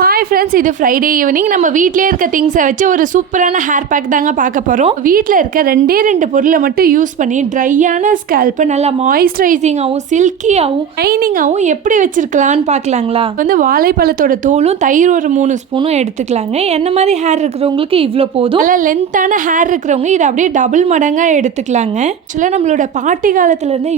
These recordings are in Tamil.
ஹாய் ஃப்ரெண்ட்ஸ், இது ஃப்ரைடே ஈவினிங். நம்ம வீட்டிலே இருக்க திங்ஸை வச்சு ஒரு சூப்பரான ஹேர் பேக் தாங்க பார்க்க போகிறோம். வீட்டில் இருக்க ரெண்டு பொருளை மட்டும் யூஸ் பண்ணி ட்ரையான ஸ்கேல்ப்பை நல்லா மாய்ஸ்சரைசிங்காகவும் சில்கியாகவும் ஷைனிங்காகவும் எப்படி வச்சுருக்கலான்னு பார்க்கலாங்களா. வாழைப்பழத்தோட தோலும் தயிர் ஒரு 3 ஸ்பூனும் எடுத்துக்கலாங்க. என்ன மாதிரி ஹேர் இருக்கிறவங்களுக்கு இவ்வளோ போதும். நல்லா லென்த்தான ஹேர் இருக்கிறவங்க இதை அப்படியே டபுள் மடங்காக எடுத்துக்கலாங்க. ஆக்சுவலாக நம்மளோட பாட்டி காலத்துலேருந்தே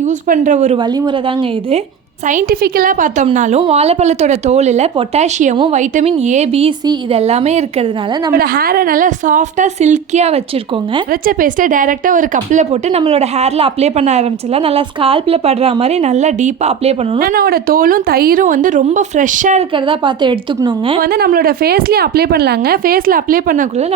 யூஸ் பண்ணுற ஒரு வழிமுறை தாங்க இது. சயின்டிஃபிக்கலாக பார்த்தோம்னாலும் வாழைப்பழத்தோட தோலில் பொட்டாசியமும் வைட்டமின் ஏ, பி, சி இது எல்லாமே இருக்கிறதுனால நம்மளோட ஹேரை நல்லா சாஃப்டாக சில்கியாக வச்சுருக்கோங்க. அரைச்ச பேஸ்ட்டை டைரெக்டாக ஒரு கப்பில் போட்டு நம்மளோட ஹேரில் அப்ளை பண்ண ஆரம்பிச்சிடலாம். நல்லா ஸ்கால்பில் படுற மாதிரி நல்லா டீப்பாக அப்ளை பண்ணணும். நம்மளோட தோலும் தயிரும் ரொம்ப ஃப்ரெஷ்ஷாக இருக்கிறதா பார்த்து எடுத்துக்கணுங்க. நம்மளோட ஃபேஸ்லேயும் அப்ளை பண்ணலாங்க. ஃபேஸில் அப்ளை பண்ணக்குள்ள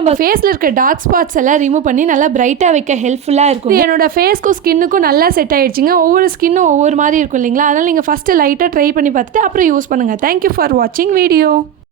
நம்ம ஃபேஸில் இருக்க டார்க் ஸ்பாட்ஸ் எல்லாம் ரிமூவ் பண்ணி நல்லா பிரைட்டாக வைக்க ஹெல்ப்ஃபுல்லாக இருக்கும். என்னோட ஃபேஸ்க்கும் ஸ்கின்னுக்கும் நல்லா செட் ஆயிடுச்சுங்க. ஒவ்வொரு ஸ்கின்னும் ஒவ்வொரு மாதிரி இருக்கும் இல்லைங்களா. அதனால் நீங்கள் ஃபஸ்ட்டு லைட்டாக ட்ரை பண்ணி பார்த்துட்டு அப்புறம் யூஸ் பண்ணுங்கள். தேங்க்யூ ஃபார் வாட்சிங் வீடியோ.